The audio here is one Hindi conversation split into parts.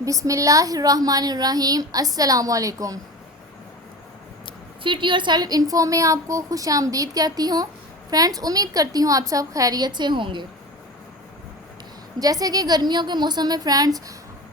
बिस्मिल्लाहिर्रहमानिर्रहीम। अस्सलामुअलैकुम। फिट योर सेल्फ इन्फो में आपको खुश आमदीद कहती हूँ। फ्रेंड्स, उम्मीद करती हूँ आप सब खैरियत से होंगे। जैसे कि गर्मियों के मौसम में फ्रेंड्स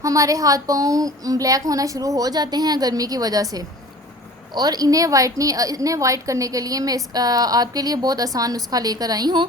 हमारे हाथ पाँव ब्लैक होना शुरू हो जाते हैं गर्मी की वजह से, और इन्हें वाइट करने के लिए मैं आपके लिए बहुत आसान नुस्खा लेकर आई हूँ।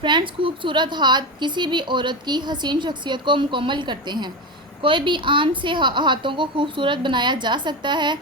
फ्रेंड्स, खूबसूरत हाथ किसी भी औरत की हसीन शख्सियत को मुकम्मल करते हैं। कोई भी आम से हाथों को खूबसूरत बनाया जा सकता है,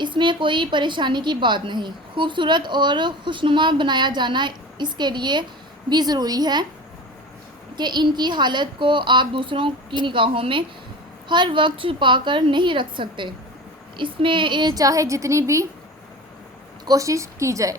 इसमें कोई परेशानी की बात नहीं। खूबसूरत और खुशनुमा बनाया जाना इसके लिए भी ज़रूरी है कि इनकी हालत को आप दूसरों की निगाहों में हर वक्त छुपा कर नहीं रख सकते। इसमें चाहे जितनी भी कोशिश की जाए।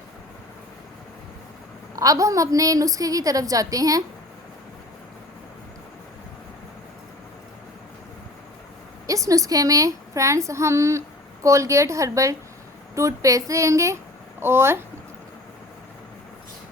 अब हम अपने नुस्खे की तरफ जाते हैं। इस नुस्खे में फ्रेंड्स हम कोलगेट हर्बल टूथपेस्ट लेंगे और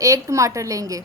एक टमाटर लेंगे।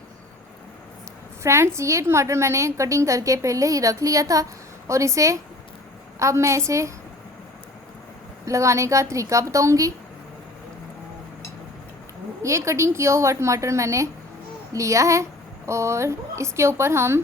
फ्रेंड्स, ये टमाटर मैंने कटिंग करके पहले ही रख लिया था और अब मैं इसे लगाने का तरीका बताऊंगी। ये कटिंग किया हुआ टमाटर मैंने लिया है और इसके ऊपर हम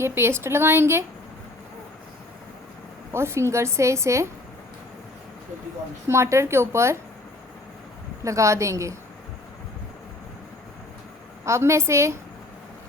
ये पेस्ट लगाएंगे और फिंगर से इसे टमाटर के ऊपर लगा देंगे। अब मैं इसे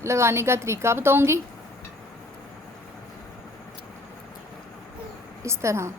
लगाने का तरीका बताऊंगी। इस तरह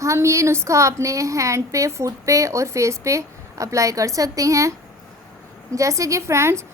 हम ये नुस्खा अपने हैंड पे, फुट पे और फेस पे अप्लाई कर सकते हैं। जैसे कि फ्रेंड्स,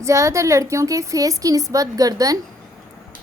ज़्यादातर लड़कियों के फेस की निस्बत गर्दन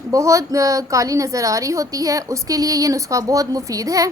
बहुत काली नज़र आ रही होती है, उसके लिए ये नुस्खा बहुत मुफीद है।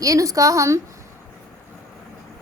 ये नुस्खा हम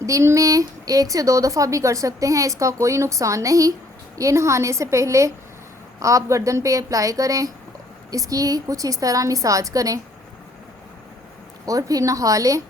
दिन में 1 से 2 दफ़ा भी कर सकते हैं, इसका कोई नुकसान नहीं। ये नहाने से पहले आप गर्दन पे अप्लाई करें, इसकी कुछ इस तरह मसाज करें और फिर नहा लें।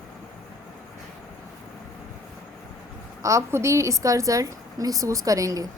आप खुद ही इसका रिज़ल्ट महसूस करेंगे।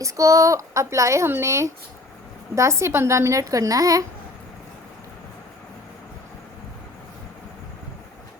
इसको अप्लाई हमने 10 से 15 मिनट करना है।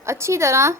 अच्छी तरह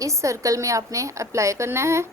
इस सर्कल में आपने अप्लाई करना है।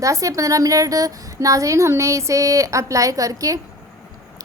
10 से 15 मिनट नाज़रीन हमने इसे अप्लाई करके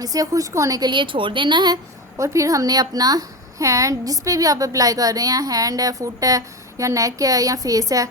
इसे खुश्क होने के लिए छोड़ देना है। और फिर हमने अपना हैंड, जिस पे भी आप अप्लाई कर रहे हैं, हैंड है, फुट है या नेक है या फेस है,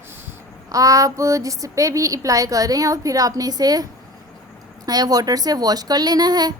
आप जिस पे भी अप्लाई कर रहे हैं, और फिर आपने इसे वाटर से वॉश कर लेना है।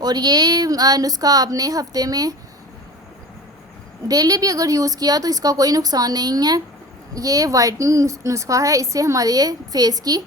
और ये नुस्खा आपने हफ्ते में डेली भी अगर यूज़ किया तो इसका कोई नुकसान नहीं है। ये वाइटनिंग नुस्खा है, इससे हमारे फेस की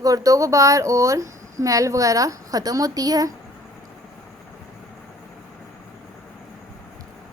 गुर्दों गुबार और मैल वगैरह ख़त्म होती है।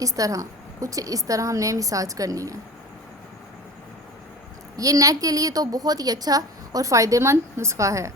कुछ इस तरह हमने मसाज करनी है। ये नेक के लिए तो बहुत ही अच्छा और फ़ायदेमंद नुस्खा है।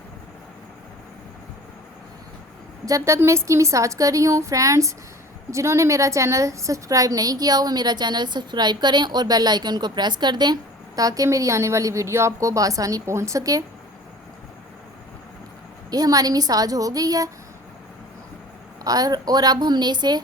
जब तक मैं इसकी मसाज कर रही हूँ फ्रेंड्स, जिन्होंने मेरा चैनल सब्सक्राइब नहीं किया वो मेरा चैनल सब्सक्राइब करें और बेल आइकन को प्रेस कर दें ताकि मेरी आने वाली वीडियो आपको बआसानी पहुँच सके। ये हमारी मसाज हो गई है और अब हमने इसे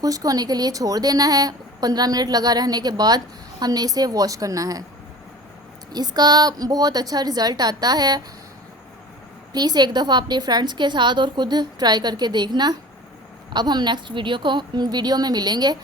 खुश्क होने के लिए छोड़ देना है। 15 मिनट लगा रहने के बाद हमने इसे वॉश करना है। इसका बहुत अच्छा रिज़ल्ट आता है। प्लीज़ एक दफ़ा अपने फ्रेंड्स के साथ और ख़ुद ट्राई करके देखना। अब हम नेक्स्ट वीडियो में मिलेंगे।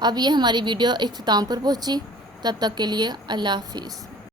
अब ये हमारी वीडियो इख्तिताम पर पहुंची। तब तक के लिए अल्लाह हाफिज़।